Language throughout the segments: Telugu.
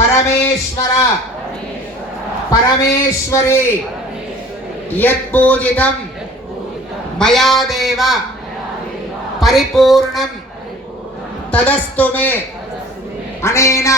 परमेश्वर परमेश्वरी यत्पूजितं मया देव परिपूर्णं तदस्तु मे अनेन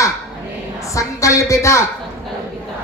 संकल्पित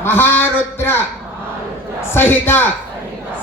महारुद्र सहित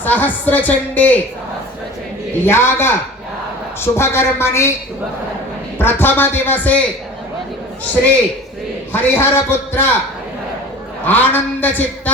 सहस्रचंडी याग शुभकर्मणि प्रथम दिवसे श्री हरिहरपुत्र आनंदचित्त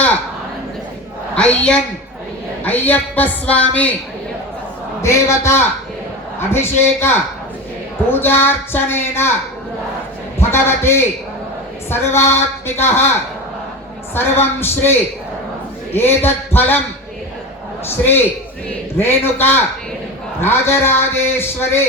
अय्यप्प स्वामी देवता अभिषेक पूजार्चनेन भगवती सर्वात्मिकः सर्वं श्री एतत्फलं श्री रेणुका राजराजेश्वरी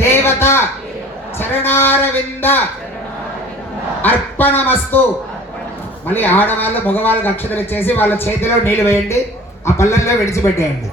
देवता चरणारविंद अर्पणमस्तु। మళ్ళీ ఆడవాళ్ళు మగవాళ్ళకి అక్షతలు ఇచ్చేసి వాళ్ళ చేతిలో నీళ్లు వేయండి, ఆ పళ్ళల్లో విడిచిపెట్టేయండి।